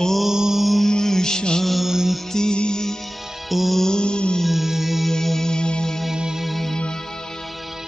ओम शांति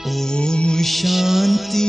ओम शांति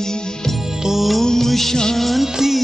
ओम शांति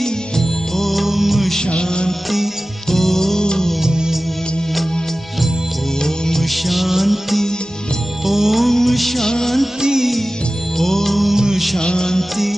ओम शांति ओम शांति ओम शांति ओम शांति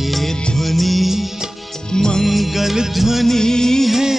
ये ध्वनि मंगल ध्वनि है।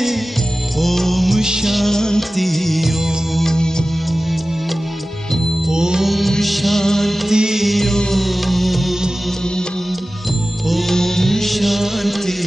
ओम शांति ओम शांति ओम शांति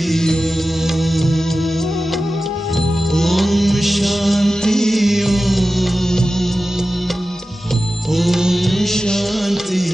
ओम शांति ओम शांति।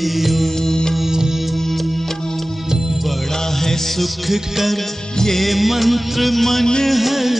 बड़ा है सुख कर ये मंत्र मन हर।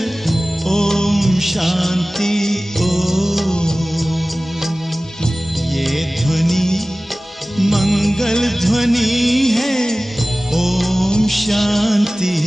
ओम शांति ये ध्वनि मंगल ध्वनि है। ओम शांति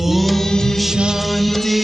ओम शांति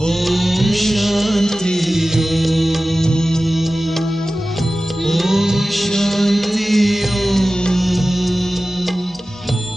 ओम शांति ओम शांति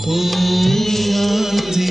ओम शांति।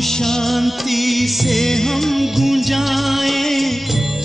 शांति से हम गूंजाएं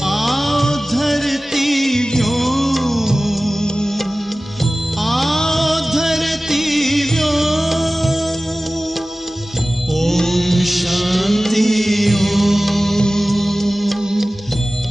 आओ धरती व्योम, आओ धरती व्योम। ओम शांति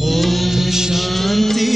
ओम शांति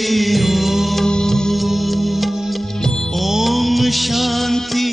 ओम शांति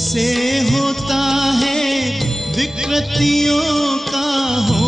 से होता है विकृतियों का हो,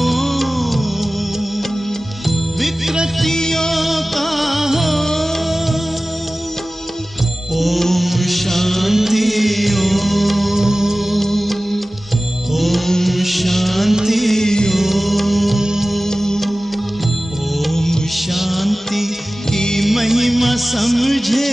विकृतियों का हो। ओम शांति ओम शांति ओम शांति की महिमा समझे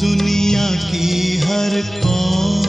दुनिया की हर कौम।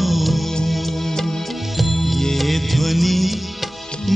ये ध्वनि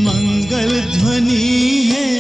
मंगल ध्वनि है।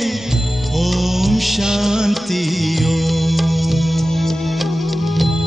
ओम शांति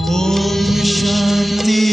ओम शांति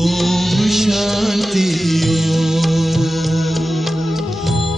ओम शांति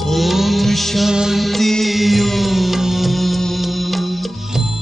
ओम शांति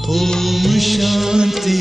ओम शांति।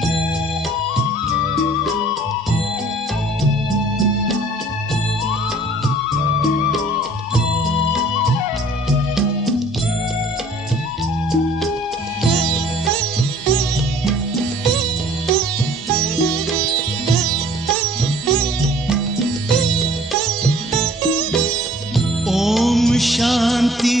शांति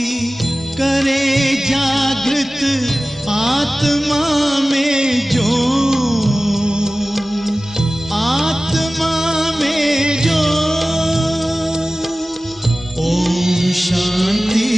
करे जागृत आत्मा में जो, आत्मा में जो। ओम शांति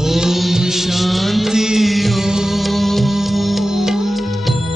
ओम शांति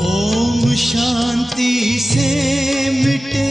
ओम शांति से मिटे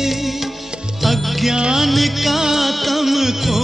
अज्ञान का तम को,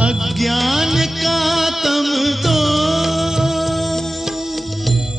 अज्ञान का तम तो।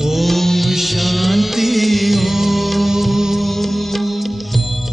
ओम शांति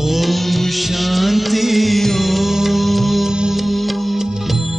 ओम शांति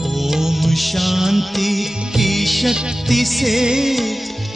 ओम शांति की शक्ति से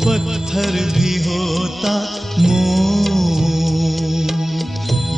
पत्थर भी होता मोम।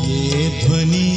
ये ध्वनि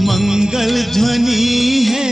मंगल ध्वनि है।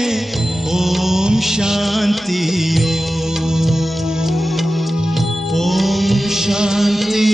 ओम शांति ओम शांति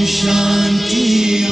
शांति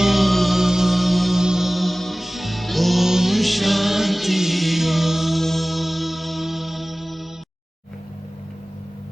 ओम शांति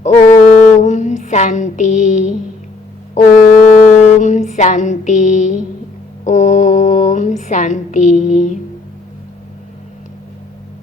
ओम शांति ओम शांति ओम शांति।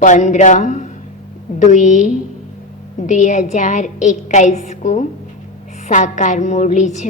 15/2/2021 को साकार मुरली छ।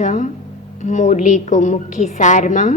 मुरली को मुख्य सार में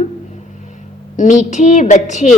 मीठे बच्चे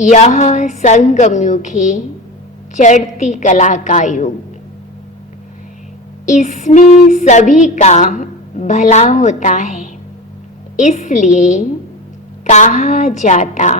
यह संगम युग है, चढ़ती कला का युग। इसमें सभी का भला होता है, इसलिए कहा जाता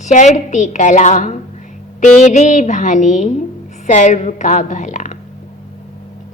चढ़ती कला तेरे भाने सर्व का भला।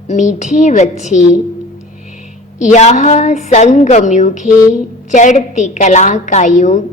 मीठे बच्चे यह संगम युग है, चढ़ती कला का युग।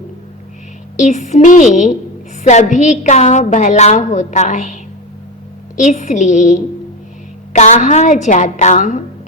इसमें सभी का भला होता है, इसलिए कहा जाता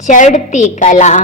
चढ़ती कला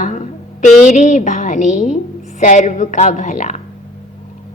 तेरे भाने सर्व का भला।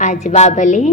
आज बाबाले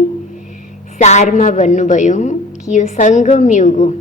सारमा भन्नुभयो कि यो संगम युग हो।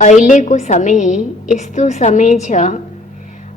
अहिलेको समय यस्तो समय छ,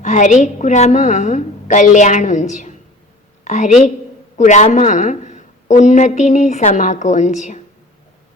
हरेक कुरामा कल्याण हुन्छ, हरेक कुरामा उन्नति नै समाएको हुन्छ।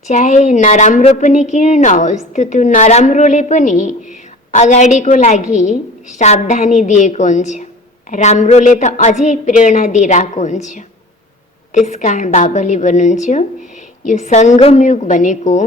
चाहे नराम्रो पनि किन नहोस्, त्यो नराम्रोले पनि अगाडिको लागि सावधानी दिएको हुन्छ, राम्रोले त अझै प्रेरणा दिइरहेको हुन्छ। त्यसकारण बाबाले भन्नुहुन्छ यो संगम युग भनेको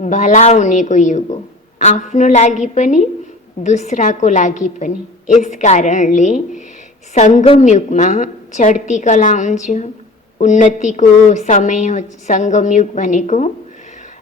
भला हुनेको युग हो, आफ्नो लागि पनि दुसराको लागि पनि। यस कारणले संगम युगमा चढ्ती कला हुन्छ, उन्नतिको समय हो संगम युग भनेको।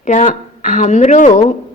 र हाम्रो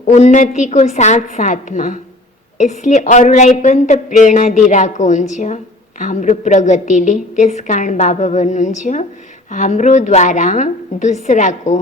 उन्नतिको साथसाथमा यसले अरूलाई पनि त प्रेरणा दिइरहेको हुन्छ हाम्रो प्रगतिले। त्यसकारण बाबा भन्नुहुन्छ हाम्रो द्वारा दुसराको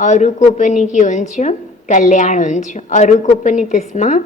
अरूको पनि के हुन्छ, कल्याण हुन्छ, अरूको पनि त्यसमा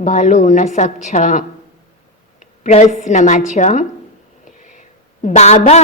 भलो हुन सक्छ। प्रश्नमा छ, बाबा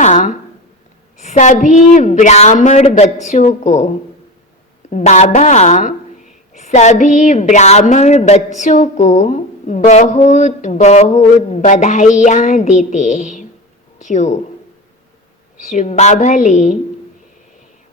सभी ब्राह्मण बच्चों को बहुत बहुत बधाइयाँ देते हैं। क्यों? श्री बाबाले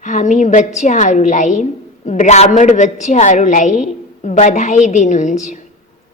हामी बच्चाहरूलाई, ब्राह्मण बच्चाहरूलाई बधाई दिनुहुन्छ।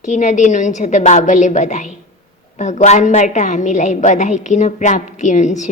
किन दिनुहुन्छ त बाबाले बधाई? भगवानबाट हामीलाई बधाई किन प्राप्ति हुन्छ?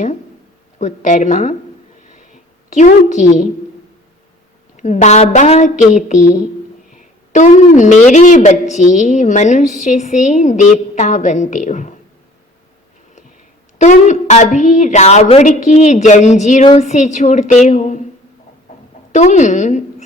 उत्तरमा, क्योंकि बाबा कहती तुम मेरे बच्चे मनुष्य से देवता बनते हो। तुम अभी रावण की जंजीरों से छूटते हो, तुम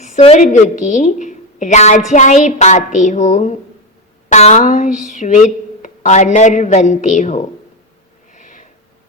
स्वर्ग की राजाई पाते हो, शाश्वत अनर बनते हो।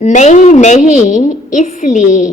मैं नहीं, इसलिए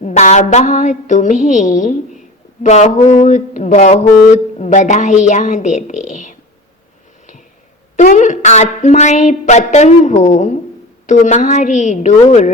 बाबा तुम्हें बहुत बहुत बधाइयाँ देते हैं। तुम आत्माएं पतंग हो, तुम्हारी डोर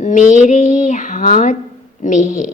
मेरे हाथ में है।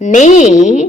मैं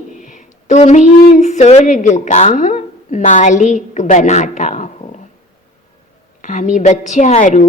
तुम्हें स्वर्ग का मालिक बनाता हूँ। हामी बच्चाहरू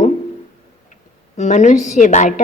मनुष्यबाट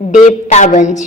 देवता बन्छ।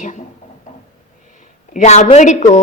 रावणको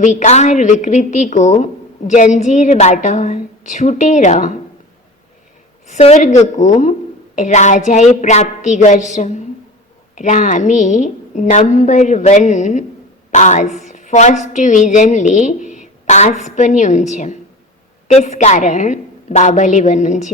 विकार विकृतिको जन्जिरबाट छुटेर स्वर्गको राजाई प्राप्ति गर्छौँ र हामी नम्बर 1 पास, फर्स्ट डिभिजनले पास पनि हुन्छ। त्यसकारण बाबाले भन्नुहुन्छ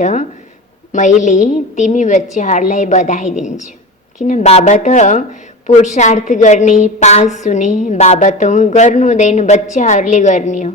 मैले तिमी बच्चाहरूलाई बधाई दिन्छु। किन? बाबा त पुरुषार्थ गर्ने, पास हुने, बाबा त गर्नु हुँदैन, बच्चाहरूले गर्ने हो।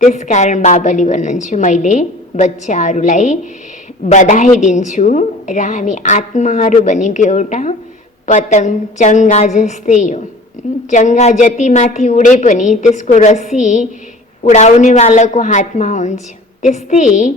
त्यसकारण बाबाले भन्नुहुन्छ मैले बच्चाहरूलाई बधाई दिन्छु र हामी आत्माहरू भनेको एउटा पतंग, चङ्गा जस्तै हो। चङ्गा जति माथि उडे पनि त्यसको रस्सी उडाउनेवालाको हातमा हुन्छ। त्यस्तै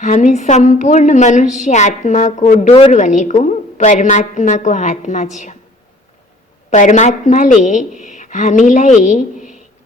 हामी सम्पूर्ण मनुष्य आत्माको डोर भनेको परमात्माको हातमा छ। परमात्माले हामीलाई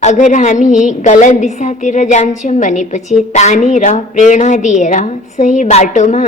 अगर हामी गलत दिशातिर जान्छौँ भनेपछि तानेर प्रेरणा दिएर सही बाटोमा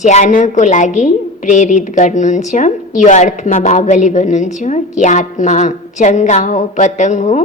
जानको लागि प्रेरित गर्नुहुन्छ। यो अर्थमा बाबाले भन्नुहुन्छ कि आत्मा चङ्गा हो, पतंग हो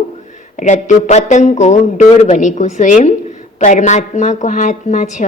र त्यो पतंगको डोर भनेको स्वयं परमात्माको हातमा छ।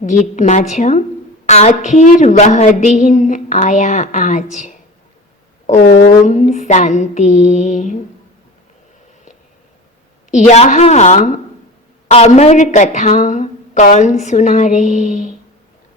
गीतमा छ, आखिर वह दिन आया आज। ओम शांति। यहाँ अमर कथा कौन सुना रहे?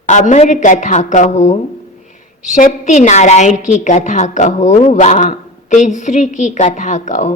अमर कथा कहो, सत्यनारायण की कथा कहो वा तीसरी की कथा कहो,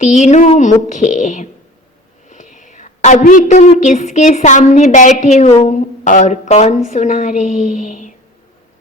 तीनों मुख्य है। अभी तुम किसके सामने बैठे हो और कौन सुना रहे?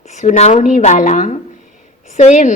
सुनाउने वाला स्वयं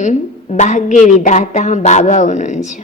भाग्य विधाता बाबा हुनुहुन्छ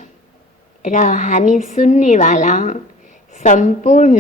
र हामी सुन्नेवाला सम्पूर्ण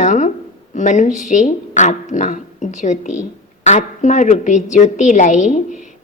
मनुष्य आत्मा ज्योति, आत्मा रूपी ज्योतिलाई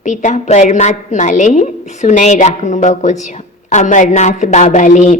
पिता परमात्माले सुनाइराख्नु भएको छ। अमरनाथ बाबाले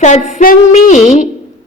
सत्संग में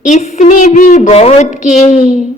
इसने भी बहुत किए,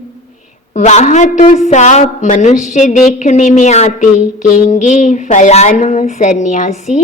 वहाँ तो सब मनुष्य देखने में आते, कहेंगे फलाना सन्यासी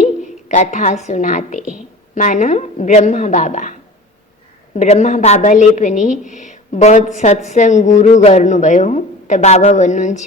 कथा सुनाते। माना ब्रह्मा बाबाले पनि बहुत सत्संग गुरु गर्नुभयो। त बाबा भन्नुहुन्छ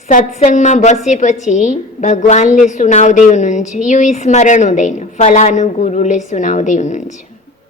सत्संगमा बसेपछि भगवानले सुनाउँदै हुनुहुन्छ, यो स्मरण हुँदैन, फलानु गुरुले सुनाउँदै हुनुहुन्छ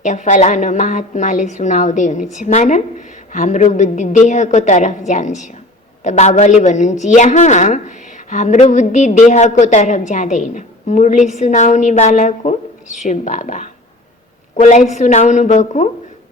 या फलानु महात्माले सुनाउँदै हुनुहुन्छ। माना हाम्रो बुद्धि देहको तरफ जान्छ। त बाबाले भन्नुहुन्छ यहाँ हाम्रो बुद्धि देहको तरफ जाँदैन। मुरली सुनाउने वालाको शिव बाबा, कोलाई सुनाउनु भएको?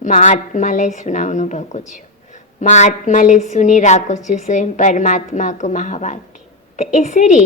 म आत्मालाई सुनाउनु भएको छु। म आत्माले सुनिरहेको छु स्वयं परमात्माको महावाक्य। त यसरी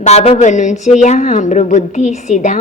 बाबा भन्नुहुन्छ यहाँ हाम्रो बुद्धि सिधा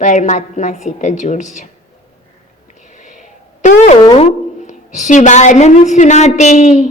परमात्मासित जोड्छ। तो शिवानंद सुनाते हैं,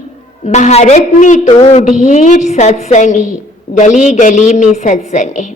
भारत में तो ढेर सत्संग है, गली गली में सत्संग है।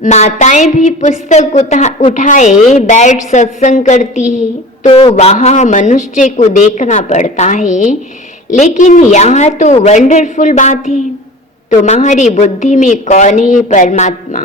माताएं भी पुस्तक उठाए बैठ सत्संग करती है, तो वहाँ मनुष्य को देखना पड़ता है। लेकिन यहाँ तो वंडरफुल बात है, तुम्हारी बुद्धि में कौन है परमात्मा?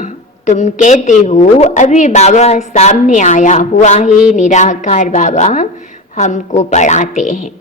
तुम कहते हो अभी बाबा सामने आया हुआ है, निराकार बाबा हमको पढ़ाते हैं।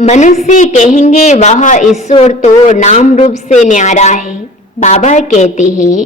मनुष्य कहेंगे वह ईश्वर तो नाम रूप से न्यारा है। बाबा कहते हैं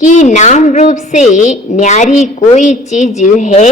कि नाम रूप से न्यारी कोई चीज है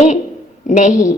नहीं।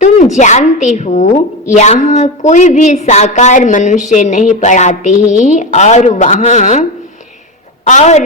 तुम जानते हो यहाँ कोई भी साकार मनुष्य नहीं पढ़ाते हैं, और वहाँ और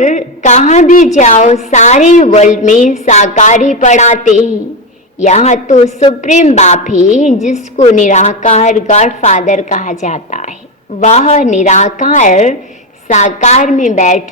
कहाँ भी जाओ सारे वर्ल्ड में साकार ही पढ़ाते हैं। यहाँ तो सुप्रीम बाप है जिसको निराकार गॉड फादर कहा जाता है, वह निराकार साकार में बैठ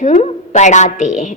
पढ़ाते हैं।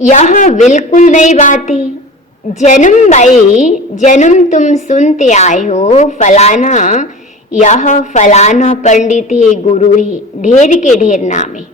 यह बिल्कुल नई बात है। जन्म भाई जन्म तुम सुनते आए हो, फलाना यह फलाना पंडित है, गुरु है, ढेर के ढेर नाम है।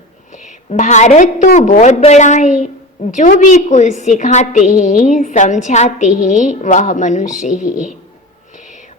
भारत तो बहुत बड़ा है, जो भी कुछ सिखाते हैं समझाते हैं वह मनुष्य ही है।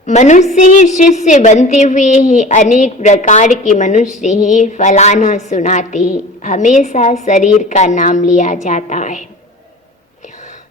मनुष्य ही शिष्य बनते हुए ही अनेक प्रकार के मनुष्य ही फलाना सुनाते हैं, हमेशा शरीर का नाम लिया जाता है।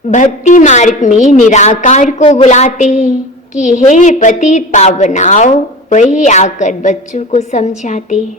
भक्ति मार्ग में निराकार को बुलाते हैं कि हे पतित पावनाओ, वही आकर बच्चों को समझाते हैं।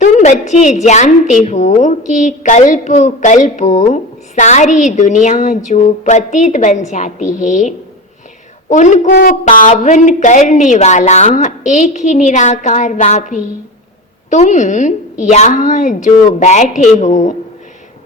तुम बच्चे जानते हो कि कल्प कल्प सारी दुनिया जो पतित बन जाती है उनको पावन करने वाला एक ही निराकार बाप है। तुम यहाँ जो बैठे हो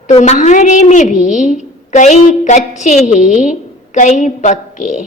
तुम्हारे में भी कई कच्चे हैं, कई पक्के,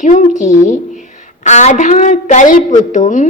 क्योंकि आधा कल्प तुम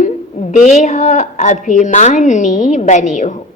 देह अभिमानी बने हो।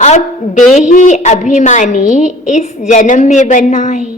अब देही अभिमानी इस जन्म में बनना है,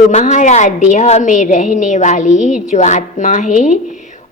तुम्हारा देह में रहने वाली जो आत्मा है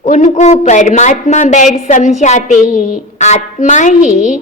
उनको परमात्मा बैठ समझाते हैं। आत्मा ही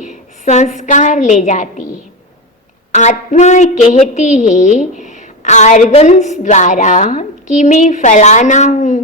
संस्कार ले जाती है। आत्मा कहती है आर्गन्स द्वारा कि मैं फलाना हूँ,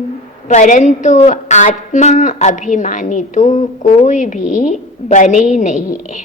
परंतु आत्मा अभिमानी तो कोई भी बने नहीं है।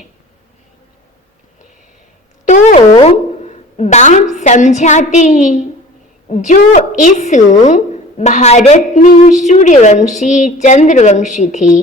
तो बाप समझाते हैं जो इस भारत में सूर्यवंशी चंद्रवंशी थे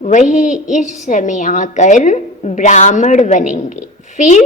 वही इस समय आकर ब्राह्मण बनेंगे, फिर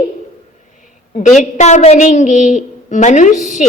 देवता बनेंगे। मनुष्य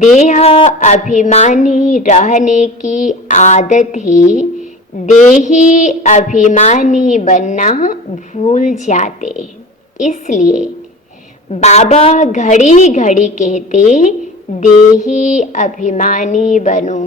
देह अभिमानी रहने की आदत है, देही अभिमानी बनना भूल जाते। इसलिए बाबा घड़ी घड़ी कहते देही अभिमानी बनो।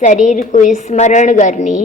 शरीर को स्मरण करने,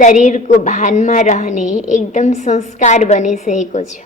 शरीर को भान में रहने, एकदम संस्कार बने से कुछ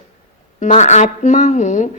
मैं आत्मा हूँ,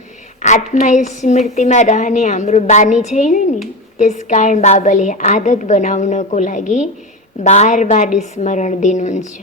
आत्मा स्मृति में रहने हाम्रो बानी छैन नि। त्यस कारण बाबाले आदत बनाउनको लागि बार बार स्मरण दिनुहुन्छ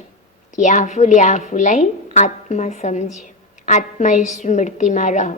कि आफूले आफूलाई आत्मा सम्झ्यो, आत्मा स्मृतिमा रह,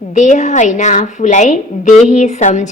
देह हैन आफूलाई देही सम्झ,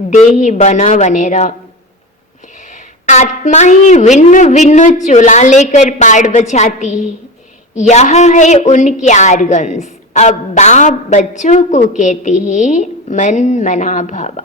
देही बन भनेर। आत्मा ही भिन्न भिन्न चोला लेकर पाठ बचाती है, यह है उनके आर्गन्स। अब बाप बच्चों को कहते हैं मन मना भव।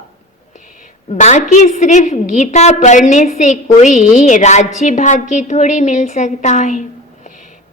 बाकी सिर्फ गीता पढ़ने से कोई राज्य भाग्य थोड़ी मिल सकता है।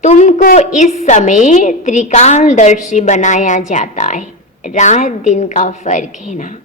तुमको इस समय त्रिकालदर्शी बनाया जाता है, रात दिन का फर्क है ना।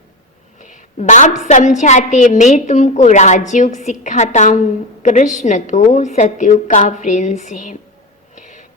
बाप समझाते मैं तुमको राजयोग सिखाता हूँ, कृष्ण तो सतयुग का प्रिंस है।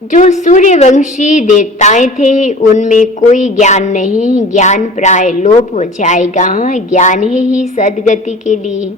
जो सूर्यवंशी देवताएं थे उनमें कोई ज्ञान नहीं, ज्ञान प्राय लोप हो जाएगा। ज्ञान है ही सदगति के लिए।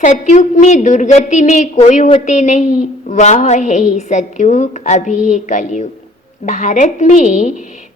सतयुग में दुर्गति में कोई होते नहीं, वह है ही सतयुग, अभी है कलयुग। भारत में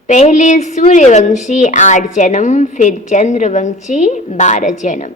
पहले सूर्यवंशी 8 जन्म, फिर चंद्रवंशी 12 जन्म।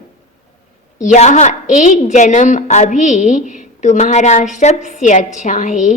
यह एक जन्म अभी तुम्हारा सबसे अच्छा है।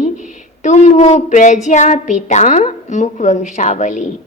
तुम हो प्रजापिता मुख वंशावली।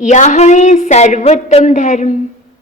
यह है सर्वोत्तम धर्म।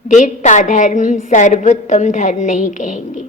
देवता धर्म सर्वोत्तम धर्म नहीं कहेंगे,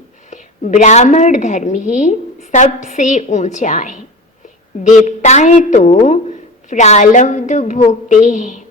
ब्राह्मण धर्म ही सबसे ऊंचा है। देवताएं तो प्रारब्ध भोगते हैं।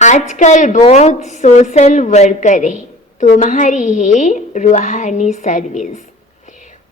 आजकल बहुत सोशल वर्कर है, तुम्हारी है रूहानी सर्विस।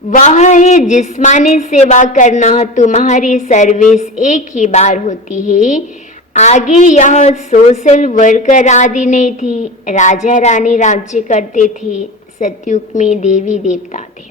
वह है जिस्मानी सेवा करना, तुम्हारी सर्विस एक ही बार होती है। आगे यह सोशल वर्कर आदि नहीं थी, राजा रानी राज्य करते थे। सतयुग में देवी देवता थे,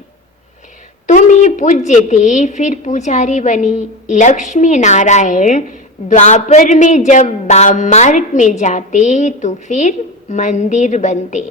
तुम ही पूज्य थे, फिर पुजारी बने। लक्ष्मी नारायण द्वापर में जब मार्ग में जाते तो फिर मंदिर बनते।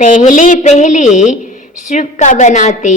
पहले पहले शिव का बनाते,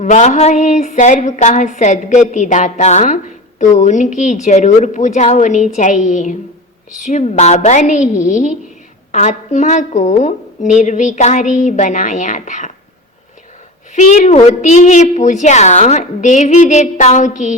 वह है सर्व का सदगति दाता, तो उनकी जरूर पूजा होनी चाहिए। शिव बाबा ने ही आत्मा को निर्विकारी बनाया था। फिर होती है पूजा देवी देवताओं की।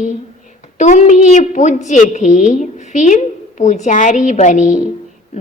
तुम ही पूज्य थे, फिर पुजारी बने।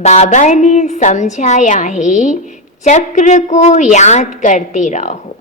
बाबा ने समझाया है चक्र को याद करते रहो।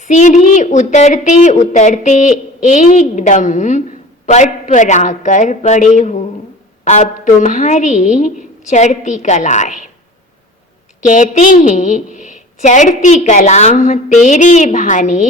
सीढ़ी उतरते उतरते एकदम पट पर आकर पड़े हो। अब तुम्हारी चढ़ती कला है। कहते हैं चढ़ती कला तेरे भाने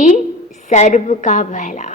सर्व का भला।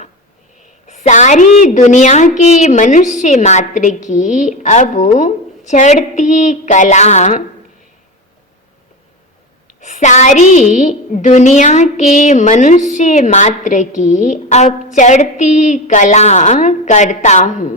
सारी दुनिया के मनुष्य मात्र की अब चढ़ती कला, सारी दुनिया के मनुष्य मात्र की अब चढ़ती कला करता हूँ।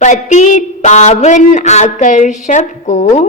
पतित पावन आकर सबको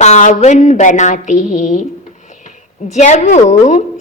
पावन बनाते हैं। जब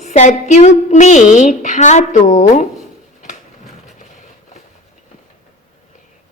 सतयुग में था तो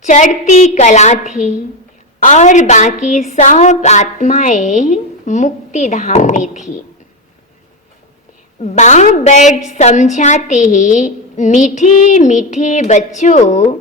चढ़ती कला थी, और बाकी सब आत्माएं मुक्ति धाम में थी। बाप बैठ समझाते ही, मीठे मीठे बच्चों,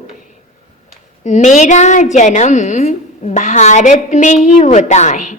मेरा जन्म भारत में ही होता है।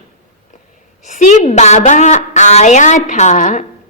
शिव बाबा आया था,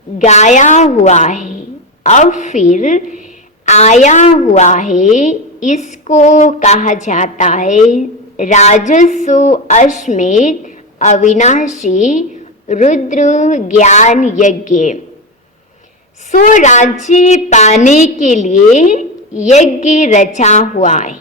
गाया हुआ है, अब फिर आया हुआ है, इसको कहा जाता है राजस्व अश्वमेध अविनाशी रुद्र ज्ञान यज्ञ। सो राज्य पाने के लिए यज्ञ रचा हुआ है।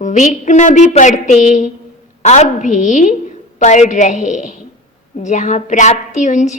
विघ्न भी पढ़ते, अब भी पढ़ रहे हैं। जहाँ प्राप्ति हुन्छ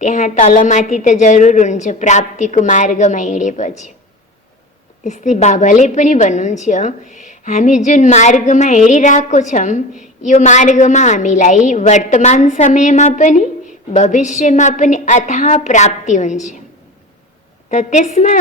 त्यहाँ तलमाथि त जरुर हुन्छ, प्राप्तिको मार्गमा हिँडेपछि। त्यस्तै बाबाले पनि भन्नुहुन्छ, हामी जुन मार्गमा हिँडिरहेको छौँ, यो मार्गमा हामीलाई वर्तमान समयमा पनि भविष्यमा पनि अथाह प्राप्ति हुन्छ। त त्यसमा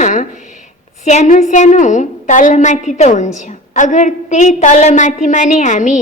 सानो सानो तलमाथि त हुन्छ। अगर त्यही तलमाथिमा नै हामी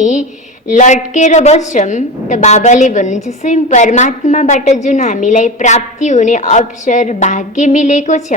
लट्केर बस्छौँ त बाबाले भन्नुहुन्छ, स्वयं परमात्माबाट जुन हामीलाई प्राप्ति हुने अवसर भाग्य मिलेको छ,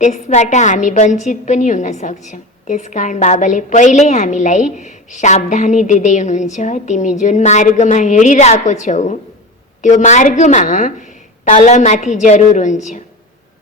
त्यसबाट हामी वञ्चित पनि हुन सक्छौँ। त्यसकारण बाबाले पहिल्यै हामीलाई सावधानी दिँदै हुनुहुन्छ, तिमी जुन मार्गमा हिँडिरहेको छौ त्यो मार्गमा तलमाथि जरुर हुन्छ।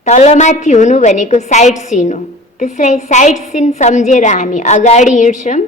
तलमाथि हुनु भनेको साइड सिन हो। त्यसलाई साइड सिन सम्झेर हामी अगाडि हिँड्छौँ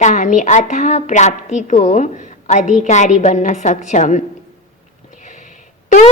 त हामी अथाह प्राप्तिको अधिकारी बन्न सक्छौँ। तो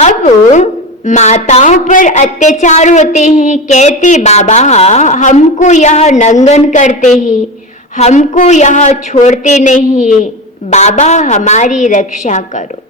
अब माताओं पर अत्याचार होते हैं, कहते बाबा हमको यह नंगन करते हैं, हमको यह छोड़ते नहीं है, बाबा हमारी रक्षा करो।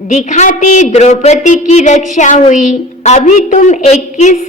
दिखाते द्रौपदी की रक्षा हुई, अभी तुम 21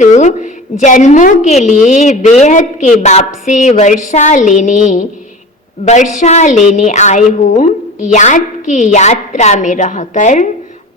जन्मों के लिए बेहद के बाप से वर्षा लेने आए हो। याद की यात्रा में रहकर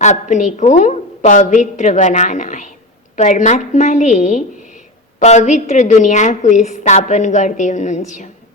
अपने को पवित्र बनाना है। परमात्माले पवित्र दुनियाँको स्थापन गर्दै हुनुहुन्छ।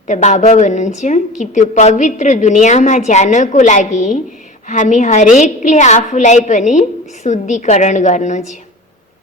त बाबा भन्नुहुन्छ कि त्यो पवित्र दुनियाँमा जानको लागि हामी हरेकले आफूलाई पनि शुद्धिकरण गर्नु छ।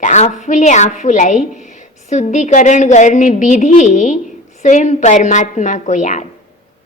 त आफूले आफूलाई शुद्धिकरण गर्ने विधि स्वयं परमात्माको याद।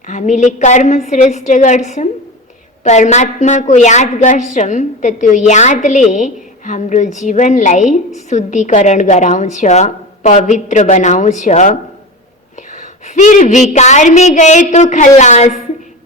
हामीले कर्म श्रेष्ठ गर्छौँ, परमात्माको याद गर्छौँ, त त्यो यादले हाम्रो जीवनलाई शुद्धिकरण गराउँछ, पवित्र बनाउँछ। फिर विकार में गए तो खल्लास,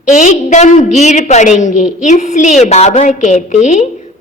एकदम गिर पड़ेंगे, इसलिए बाबा कहते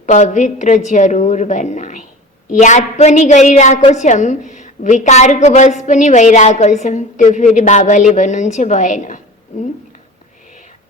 पवित्र जरूर बनना है। याद पनि गरिरहेको छौँ, विकारको बस पनि भइरहेको छौँ, त्यो फेरि बाबाले भन्नुहुन्छ भएन।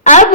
अब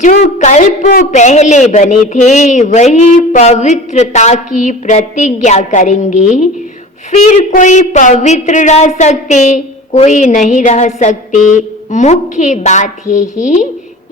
जो कल्प पहले बने थे वही पवित्रता की प्रतिज्ञा करेंगे। फिर कोई पवित्र रह सकते, कोई नहीं रह सकते। मुख्य बात यही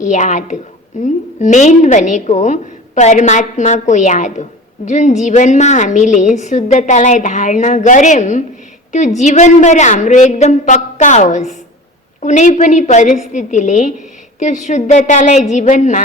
याद, मेन भनेको परमात्माको याद हो। जुन जीवनमा हामीले शुद्धतालाई धारणा गर्यौं त्यो जीवनभर हाम्रो एकदम पक्का होस्। कुनै पनि परिस्थितिले त्यो शुद्धतालाई जीवनमा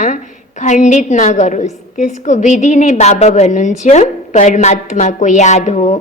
खण्डित नगरोस्। त्यसको विधि नै बाबा भन्नुहुन्छ परमात्माको याद हो।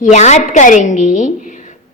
याद करेंगे,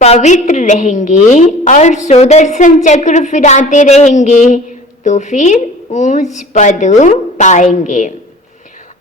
पवित्र रहेंगे और सुदर्शन चक्र फिराते रहेंगे तो फिर ऊंच पद पाएंगे।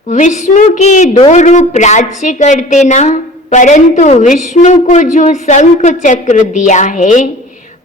विष्णु के 2 रूप राज्य करते ना, परंतु विष्णु को जो शंख चक्र दिया है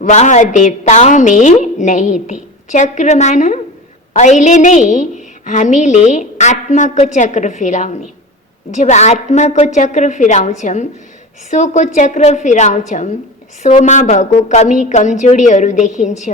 वह देवताओं में नहीं थे। चक्र माना अहिले नै हामीले आत्माको चक्र फिराउने। जब आत्माको चक्र फिराउँछौं, सोको चक्र फिराउँछौं, सोमा भएको कमी कमजोरीहरू देखिन्छ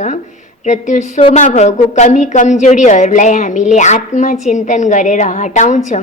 र त्यो सोमा भएको कमी कमजोरीहरूलाई हामीले आत्मचिन्तन गरेर हटाउँछौं,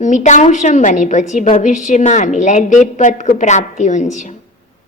मिटाउँछौं भनेपछि भविष्यमा हामीलाई देवपदको प्राप्ति हुन्छ।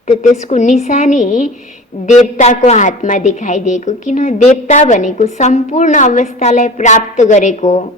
त त्यसको निशानी देवताको हातमा देखाइदिएको। किन? देवता भनेको सम्पूर्ण अवस्थालाई प्राप्त गरेको हो।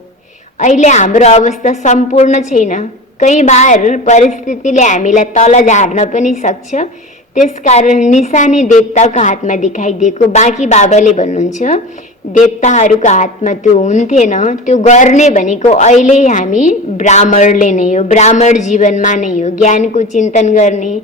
अहिले हाम्रो अवस्था सम्पूर्ण छैन। कई बार परिस्थितिले हामीलाई तल झार्न पनि सक्छ, त्यसकारण निशानी देवताको हातमा देखाइदिएको। बाँकी बाबाले भन्नुहुन्छ देवताहरूको हातमा त्यो हुन्थेन, त्यो गर्ने भनेको अहिले हामी ब्राह्मणले नै हो, ब्राह्मण जीवनमा नै हो। ज्ञानको चिन्तन गर्ने,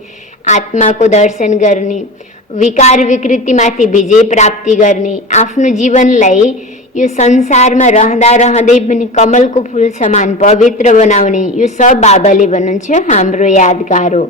आत्माको दर्शन गर्ने, विकार विकृतिमाथि विजय प्राप्ति गर्ने, आफ्नो जीवनलाई यो संसारमा रहँदा रहँदै पनि कमलको फूल समान पवित्र बनाउने, यो सब बाबाले भन्नुहुन्छ हाम्रो यादगार हो,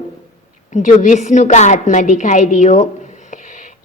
जो विष्णु का हाथ में दिखाई दियो।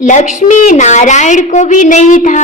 लक्ष्मी नारायण को भी नहीं था।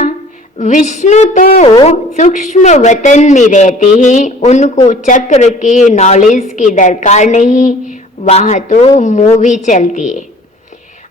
विष्णु तो सूक्ष्म वतन में रहते हैं, उनको चक्र के नॉलेज की दरकार नहीं, वहां तो मूवी चलती है।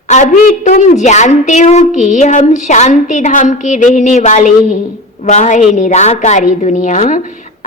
अभी तुम जानते हो कि हम शांति धाम के रहने वाले हैं, वह है निराकारी दुनिया।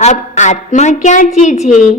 अब आत्मा क्या चीज है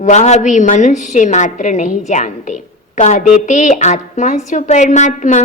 वह भी मनुष्य मात्र नहीं जानते। कह देते आत्मा सो परमात्मा।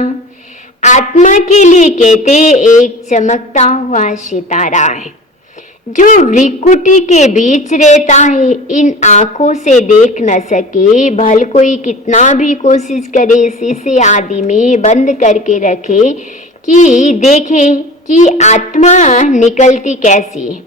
आत्मा के लिए कहते एक चमकता हुआ सितारा है जो वृकुटी के बीच रहता है। इन आंखों से देख न सके, भल कोई कितना भी कोशिश करे शीशे आदि में बंद करके रखे कि देखे कि आत्मा निकलती कैसी है।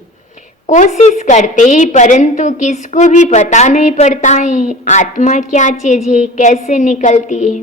कोशिश करते परंतु किसको भी पता नहीं पड़ता है आत्मा क्या चीज है, कैसे निकलती है।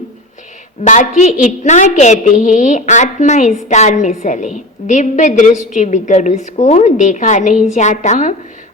बाकी इतना कहते हैं आत्मा स्टार मिसल है, दिव्य दृष्टि बिगड़ उसको देखा नहीं जाता।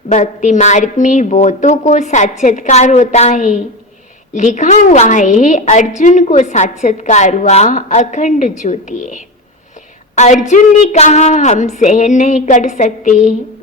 भक्ति मार्ग में बहुतों को साक्षात्कार होता है। लिखा हुआ है अर्जुन को साक्षात्कार हुआ अखंड ज्योति है। अर्जुन ने कहा हम सहन नहीं कर सकते।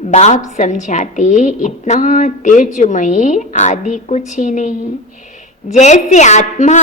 बाप समझाते इतना तेजमय आदि कुछ ही नहीं। जैसे आत्मा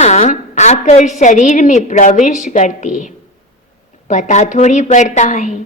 आकर शरीर में प्रवेश करती है पता थोड़ी पड़ता है।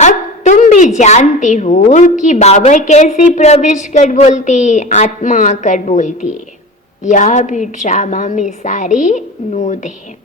अब तुम भी जानते हो कि बाबा कैसे प्रवेश कर बोलते, आत्मा आकर बोलती है। यह भी ड्रामा में सारी नोद है,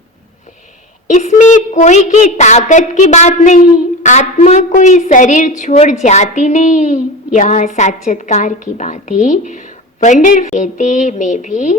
इसमें कोई की ताकत की बात नहीं। आत्मा कोई शरीर छोड़ जाती नहीं, यह साक्षात्कार की बात है। वंडर कहते मैं भी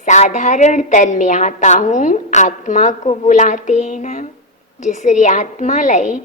साधारण तन में आता हूँ, आत्मा को बुलाते हैं ना। जसरी आत्मालाई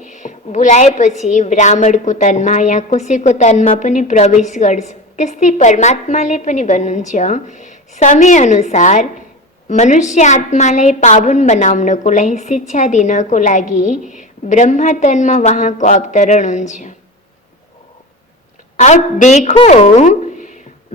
बोलाएपछि ब्राह्मणको तनमा या कसैको तनमा पनि प्रवेश गर्छ, त्यस्तै परमात्माले पनि भन्नुहुन्छ समय अनुसार मनुष्य आत्मालाई पावन बनाउनको लागि शिक्षा दिनको लागि ब्रह्मा तनमा वहाँको अवतरण हुन्छ। अब देखो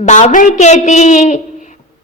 बाबा कहते हैं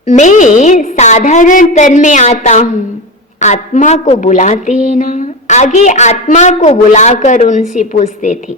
मैं साधारण तन में आता हूँ, आत्मा को बुलाते हैं ना। आगे आत्मा को बुलाकर उनसे पूछते थे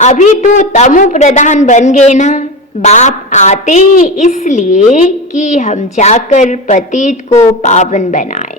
अभी तो तमो प्रधान बन गए ना। बाप आते हैं इसलिए कि हम जाकर पतित को पावन बनाए।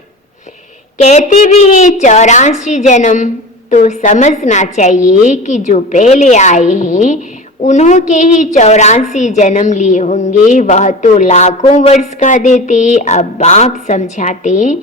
कहते भी हैं 84 जन्म, तो समझना चाहिए कि जो पहले आए हैं उन्होंने ही 84 जन्म लिए होंगे। वह तो लाखों वर्ष का देते। अब बाप समझाते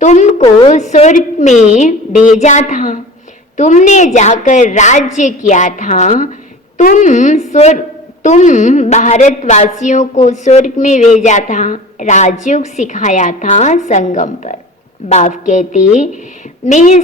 तुमको स्वर्ग में भेजा था, तुमने जाकर राज्य किया था। तुम भारतवासियों को स्वर्ग में भेजा था, राजयोग सिखाया था संगम पर। बाप कहते मैं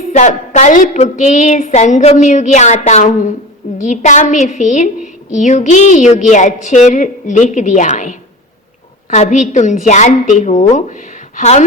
कल्प के संगम युग आता हूँ। गीता में फिर युगी युगी अक्षर लिख दिया है। अभी तुम जानते हो हम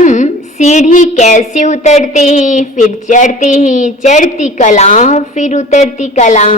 सीढ़ी कैसे उतरते हैं फिर चढ़ते हैं, चढ़ती कला फिर उतरती कला।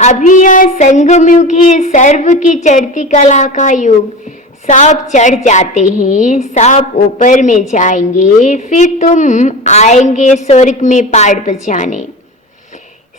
अभी यह संगम युग है, सर्व की चढ़ती कला का युग। सब चढ़ जाते हैं, सब ऊपर में जाएंगे, फिर तुम आएंगे स्वर्ग में पाड़ बचाने।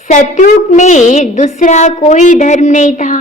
सतयुग में दूसरा कोई धर्म नहीं था,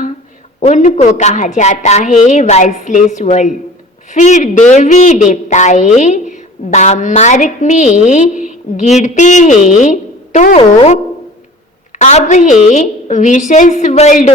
उनको कहा जाता है वाइसलेस वर्ल्ड। फिर देवी देवताएं वाम मार्ग में गिरते हैं, तो अब है विशेष वर्ल्ड।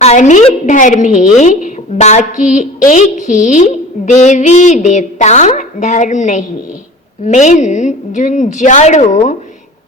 अनेक धर्म है, बाकी एक ही देवी देवता धर्म नहीं। मेन जुन जड़ हो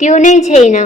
त्यो नै छैन।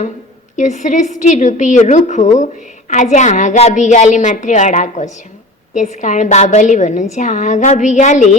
यो सृष्टि रूपी यो रुख हो, आज हाँगा बिगाले मात्रै अडाएको छ। त्यसकारण बाबाले भन्नुहुन्छ हाँगा बिगाले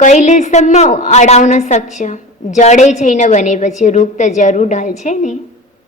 कहिलेसम्म अडाउन सक्छ, જડે થઈને બને પછી રૂપ તો જરૂર ઢળશે ને.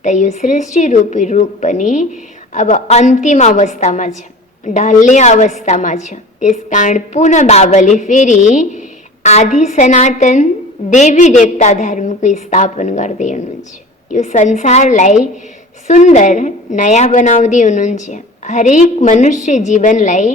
તો એ સૃષ્ટિ રૂપી રૂપ पनि अब અંતિમ અવસ્થામાં છે, ઢલની અવસ્થામાં છે. त्यस कारण पुनः बाबाले फेरि आदि सनातन देवी देवता धर्मको स्थापन गर्दै हुनुहुन्छ. यो संसारलाई सुन्दर नयाँ बनाउँदै हुनुहुन्छ. हरेक मनुष्य जीवनलाई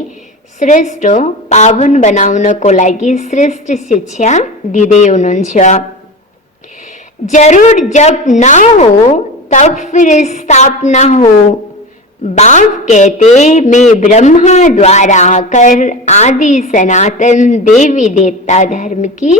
श्रेष्ठ पावन बनाउनको लागि श्रेष्ठ शिक्षा दिँदै हुनुहुन्छ. जरूर जब ना हो तब फिर स्थापना हो. बाप कहते मैं ब्रह्मा द्वारा आकर आदि सनातन देवी देवता धर्म की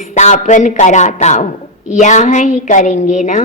स्थापन कराता हूँ. यहाँ ही करेंगे ना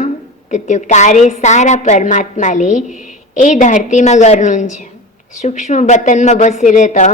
तो त्यो कार्य सारा परमात्माले ए धरतीमा गर्नुहुन्छ. सूक्ष्म वतनमा बसेर त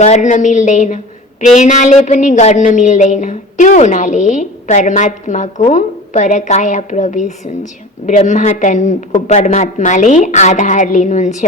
गर्न मिल्दैन, प्रेरणाले पनि गर्न मिल्दैन. त्यो हुनाले परमात्माको परकाया प्रवेश हुन्छ. ब्रह्मातनको परमात्माले आधार लिनुहुन्छ.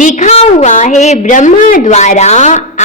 लिखा हुआ है ब्रह्मा द्वारा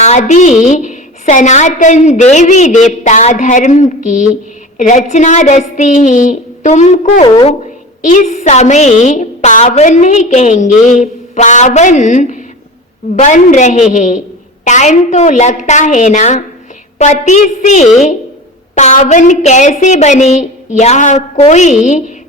आदि सनातन देवी देवता धर्म की रचना रचते ही तुमको इस समय पावन नहीं कहेंगे, पावन बन रहे हैं. टाइम तो लगता है ना. पति से पावन कैसे बने यह कोई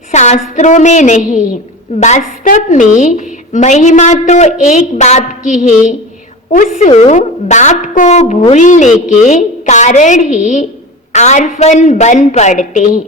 शास्त्रों में नहीं. वास्तव में महिमा तो एक बाप की है. उस बाप को भूलने के कारण ही आर्फन बन पड़ते हैं,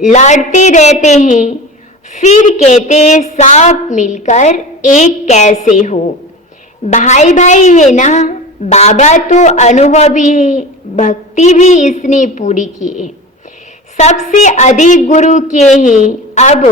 लड़ते रहते हैं. फिर कहते सब मिलकर एक कैसे हो. भाई भाई है ना. बाबा तो अनुभवी है, भक्ति भी इसने पूरी की है, सबसे अधिक गुरु किए हैं. अब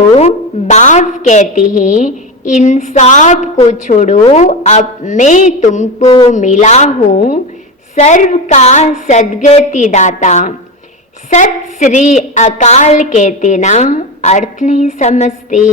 बाप कहते हैं इन सब को छोड़ो, अब मैं तुमको मिला हूँ सर्व का सदगति दाता. सत श्री अकाल कहते ना, अर्थ नहीं समझते,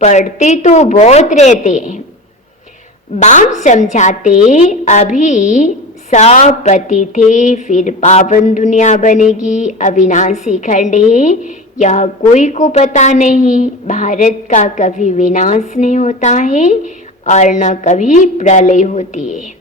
पढ़ते तो बहुत रहते हैं. बाप समझाते अभी सब पति थे, फिर पावन दुनिया बनेगी, अविनाशी खंड है, यह कोई को पता नहीं. भारत का कभी विनाश नहीं होता है और न कभी प्रलय होती है.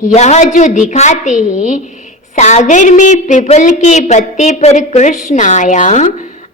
यह जो दिखाते हैं सागर में पीपल के पत्ते पर कृष्ण आया.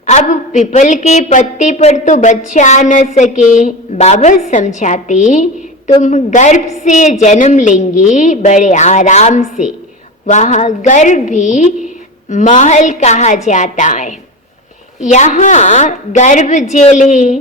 अब पीपल के पत्ते पर तो बच्चे आ न सके. बाबा समझाते तुम गर्भ से जन्म लेंगे बड़े आराम से. वहाँ गर्भ भी महल कहा जाता है. यहाँ गर्भ जेल है.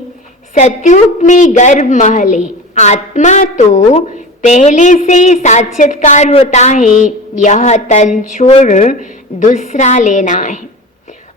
सतयुग में गर्भ महल है. आत्मा तो पहले से साक्षात्कार होता है. यह तन छोड़ दूसरा लेना है.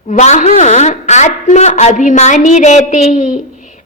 वहाँ आत्मा अभिमानी रहते हैं.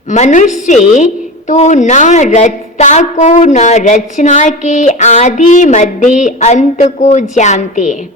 मनुष्य तो न रचता को न रचना के आदि मध्य अंत को जानते हैं.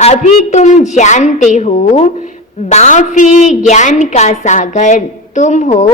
अभी तुम जानते हो बाप है ज्ञान का सागर, तुम हो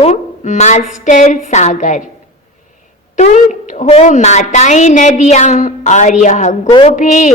मास्टर सागर. तुम हो माताएं नदियां और यह गोप है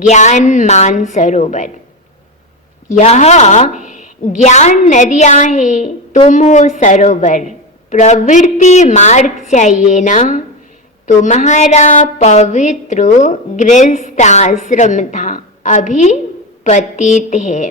ज्ञान मान सरोवर. यह ज्ञान नदियां है, तुम हो सरोवर. प्रवृत्ति मार्ग चाहिए ना. तुम्हारा पवित्र गृहस्थ आश्रम था, अभी पतित है.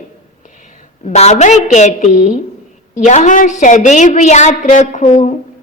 बाबा कहते यह सदैव याद रखो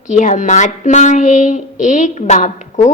कि हम आत्मा है, एक बाप को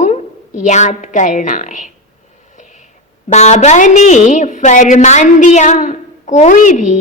याद करना है. बाबा ने फरमान दिया कोई भी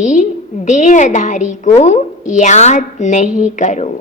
देहधारी को याद नहीं करो.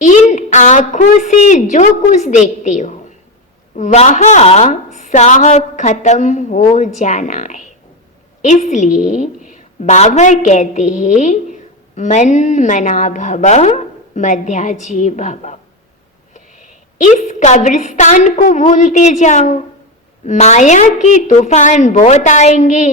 इन आंखों से जो कुछ देखते हो वह सब खत्म हो जाना है. इसलिए बाबा कहते हैं मन मना भव मध्याजी भव. इस कब्रिस्तान को भूलते जाओ. माया के तूफान बहुत आएंगे,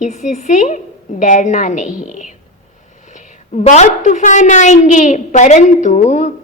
इससे डरना नहीं है. बहुत तूफान आएंगे परंतु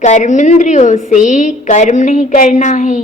कर्मेंद्रियों से कर्म नहीं करना है.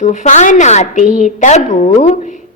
तूफान आते हैं तब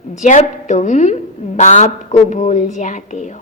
जब तुम बाप को भूल जाते हो।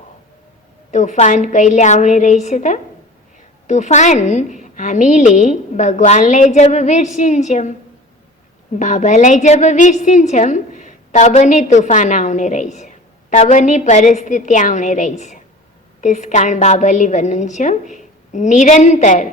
तूफान कहिले आउने रहेछ त? तूफान हामीले भगवानलाई जब बिर्सिन्छौँ, बाबालाई जब बिर्सिन्छौँ, तब नै तूफान आउने रहेछ, तब नै परिस्थिति आउने रहेछ। त्यसकारण बाबाले भन्नुहुन्छ निरन्तर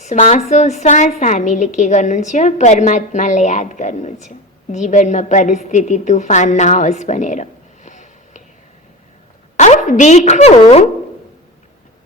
श्वासोश्वास हामीले के गर्नुहुन्छ? परमात्मालाई याद गर्नु छ, जीवनमा परिस्थिति तूफान नआओस् भनेर। अब देखो,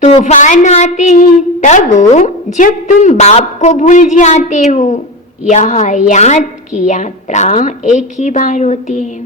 तूफान आते हैं तब जब तुम बाप को भूल जाते हो। यह याद की यात्रा एक ही बार होती है।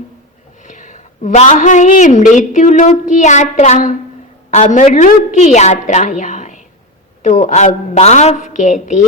वह है मृत्युलोक की यात्रा, अमरलोक की यात्रा यह है। तो अब बाप कहते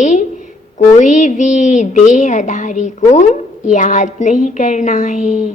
कोई भी देहधारी को याद नहीं करना है।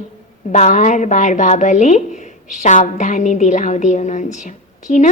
बार बार बाबाले सावधानी दिलाउँदै हुनुहुन्छ। किन?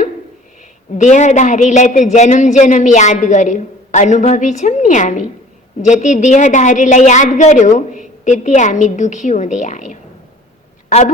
देहधारीलाई त जन्म जन्म याद गर्यो, अनुभवी छौँ नि हामी। जति देहधारीलाई याद गर्यो त्यति हामी दुखी हुँदै आयो। अब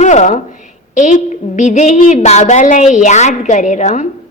एक विदेही बाबालाई याद गरेर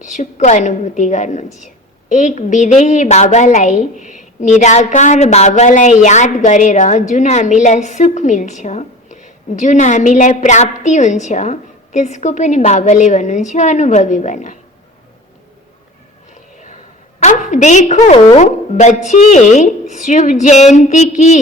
सुखको अनुभूति गर्नु छ। एक विदेही बाबालाई, निराकार बाबालाई याद गरेर जुन हामीलाई सुख मिल्छ, जुन हामीलाई प्राप्ति हुन्छ, त्यसको पनि बाबाले भन्नुहुन्छ अनुभवी बन। अब देखो बच्चे शिव जयंती की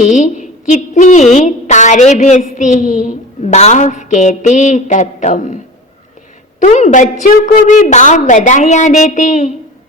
कितनी तारे भेजते हैं। बाप कहते तत्तम, तुम बच्चों को भी बाप बधाइयाँ देते।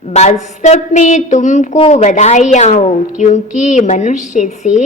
वास्तव में तुमको बधाइयाँ हो, क्योंकि मनुष्य से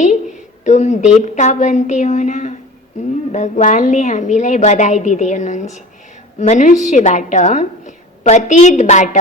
तुम देवता बनते हो ना। भगवानले हामीलाई बधाई दिँदै हुनुहुन्छ। मनुष्यबाट, पतितबाट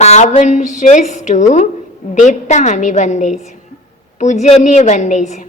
पावन श्रेष्ठ देवता हामी बन्दैछौँ, पूजनीय बन्दैछौँ।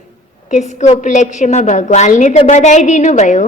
त्यसको उपलक्ष्यमा भगवानले त बधाई दिनुभयो,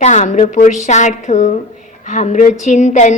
त हाम्रो पुरुषार्थ, हाम्रो चिन्तन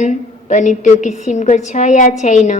पनि त्यो किसिमको छ या छैन,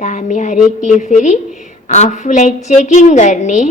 त हामी हरेकले फेरि आफूलाई चेकिङ गर्ने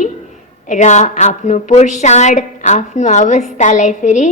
र आफ्नो पुरुषार्थ, आफ्नो अवस्थालाई फेरि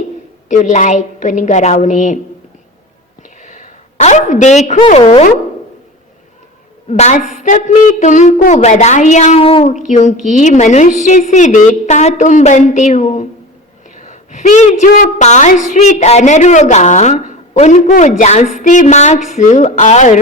त्यो लायक पनि गराउने। अब देखो, वास्तव में तुमको बधाइयाँ हो, क्योंकि मनुष्य से देवता तुम बनते हो। फिर जो पाशवित अनर होगा उनको जांचते मार्क्स और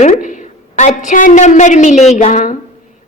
अच्छा नंबर मिलेगा।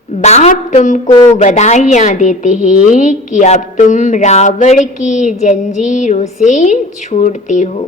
बाप तुमको बधाइयाँ देते हैं कि अब तुम रावण की जंजीरों से छूटते हो,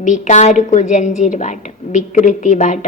विकार को जंजीरबाट, विकृतिबाट।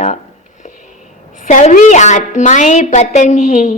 सभी आत्माएं पतंग हैं,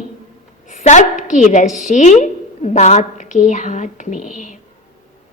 सबकी रस्सी बाप के हाथ में है।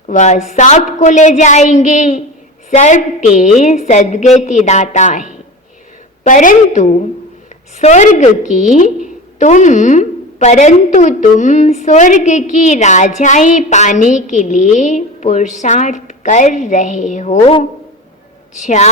वह सबको ले जाएंगे, सबके सद्गति दाता है। परंतु तुम स्वर्ग की राजाई पाने के लिए पुरुषार्थ कर रहे हो। अच्छा,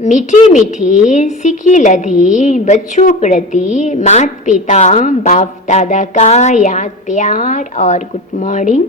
मीठी मीठी सीखी लधी बच्चों प्रति माता पिता बाप दादा का याद प्यार और गुड मॉर्निंग।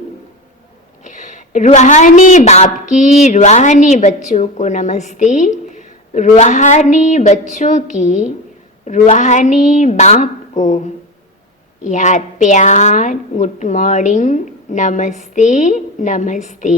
रूहानी बाप की रूहानी बच्चों को नमस्ते। रूहानी बच्चों की रूहानी बाप को याद प्यार, गुड मॉर्निंग, नमस्ते नमस्ते।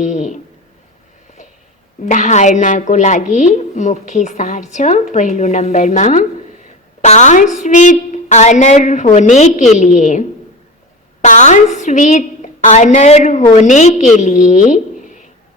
धारणाको लागि मुख्य सार छ। पहिलो नम्बरमा, पाशवित अनर होने के लिए, पाशवित अनर होने के लिए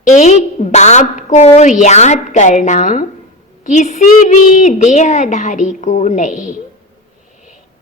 एक बाप को याद करना किसी भी देहधारी को नहीं।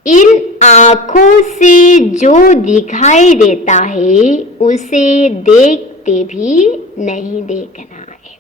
इन आँखों से जो दिखाई देता है उसे देखते भी नहीं देखना है।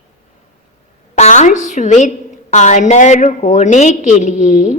पाशवित अनर होने के लिए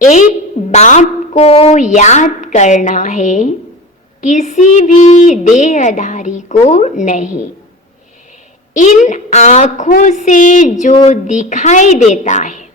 एक बाप को याद करना है, किसी भी देहधारी को नहीं। इन आँखों से जो दिखाई देता है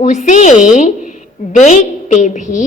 उसे देखते भी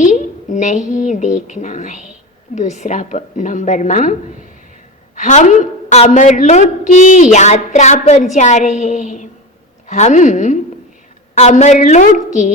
नहीं देखना है। दूसरा नंबर में, हम अमरलोक की यात्रा पर जा रहे हैं। हम अमरलोक की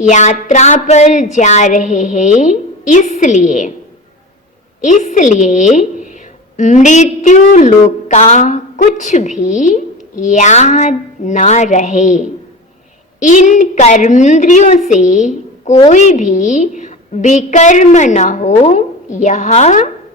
यात्रा पर जा रहे हैं, इसलिए मृत्यु लोक का कुछ भी याद न रहे। इन कर्मेंद्रियों से कोई भी विकर्म न हो, यह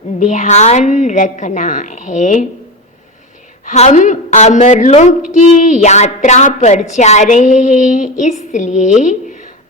ध्यान रखना है। हम अमरलोक की यात्रा पर जा रहे हैं, इसलिए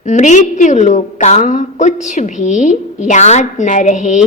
मृत्यु लोक का कुछ भी याद न रहे।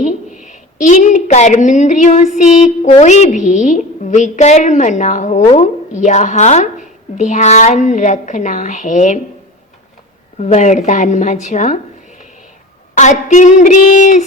इन कर्मेंद्रियों से कोई भी विकर्म न हो, यह ध्यान रखना है। वरदान माझा अतीन्द्रिय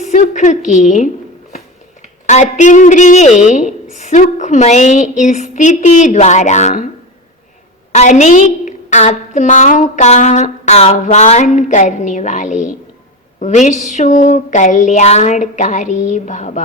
सुखमय स्थिति द्वारा अनेक आत्माओं का आह्वान करने वाले विश्व कल्याणकारी भव।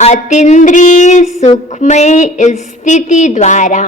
अतीन्द्रिय सुखमय स्थिति द्वारा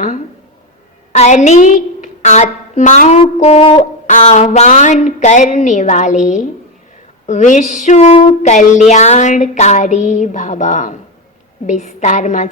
अनेक आत्माओं को आह्वान करने वाले विश्व कल्याणकारी भव। विस्तार में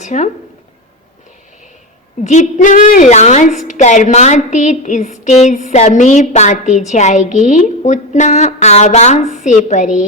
जितना लास्ट कर्मातीत स्टेज समीप आती जाएगी, उतना आवाज से परे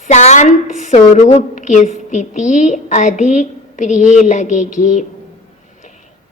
शांत स्वरूप की स्थिति अधिक प्रिय लगेगी।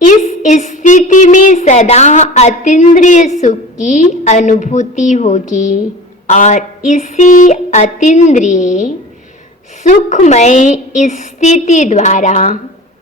इस स्थिति में सदा अतीन्द्रिय सुख की अनुभूति होगी और इसी अतीन्द्रिय सुखमय स्थिति द्वारा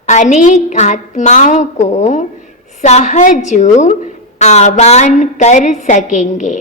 अनेक आत्माओं को सहज आह्वान कर सकेंगे।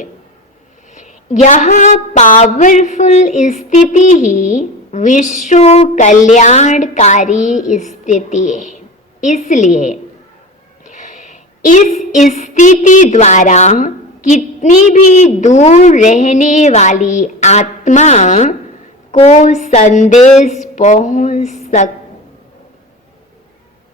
यह पावरफुल स्थिति ही विश्व कल्याणकारी स्थिति है। इसलिए इस स्थिति द्वारा कितनी भी दूर रहने वाली आत्मा को संदेश पहुंच सकता।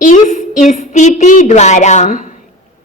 इस स्थिति द्वारा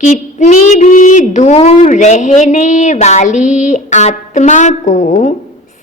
कितनी भी दूर रहने वाली आत्मा को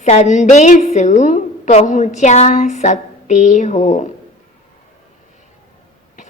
संदेश पहुंचा सकते हो।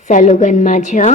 स्लोगन माझा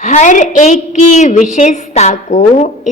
हर एक की विशेषता को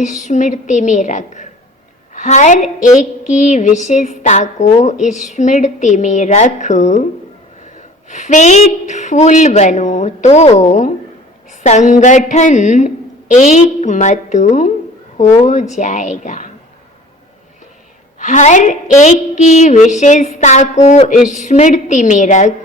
स्मृति में रख। हर एक की विशेषता को स्मृति में रख। फेथफुल बनो तो संगठन एक मत हो जाएगा। हर एक की विशेषता को स्मृति में रख।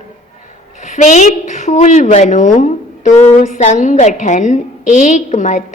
फेथफुल बनो तो संगठन एक मत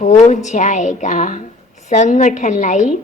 हो जाएगा। संगठन लाई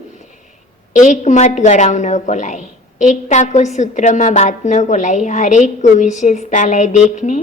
एक मत गराउन को लाई, एकता को सूत्र में बात न को लाई, हरेक को विशेषता लाई देखने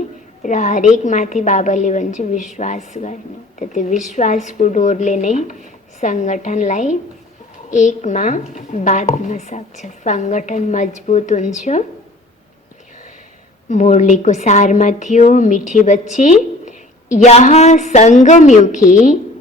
र हरेक माथि बाबाले भन्छ विश्वास गर्ने। तो त्यो विश्वास को डोर लेने संगठन लाई एक में बाँध्न सक्छ। संगठन मजबूत हुन्छ। मुरली को सार में थियो मीठी बच्ची, यह संगम युग ही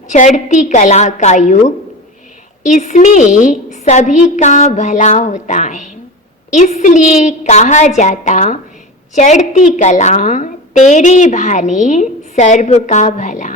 चढ़ती कला का युग, इसमें सभी का भला होता है। इसलिए कहा जाता चढ़ती कला तेरे भाने सर्व का भला।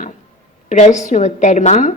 प्रश्नोत्तर में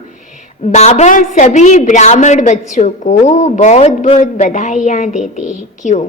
बाबा सभी ब्राह्मण बच्चों को बहुत बहुत बधाइयाँ देते हैं। क्यों?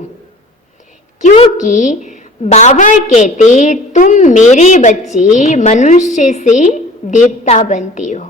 क्योंकि बाबा कहते तुम मेरे बच्चे मनुष्य से देवता बनते हो।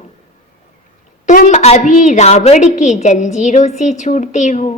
तुम अभी रावण की जंजीरों से छूटते हो।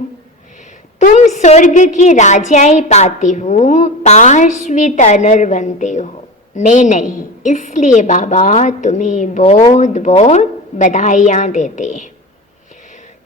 तुम स्वर्ग के राजाएं पाते हो, पाशवित अनर बनते हो। मैं नहीं, इसलिए बाबा तुम्हें बहुत बहुत बधाइयाँ देते हैं।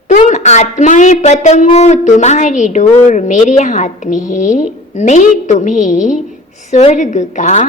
तुम आत्माएं पतंगो, तुम्हारी डोर मेरे हाथ में है। मैं तुम्हें स्वर्ग का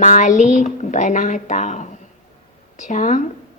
मालिक बनाता हूँ।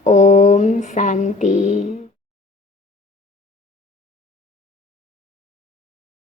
ओम शांति।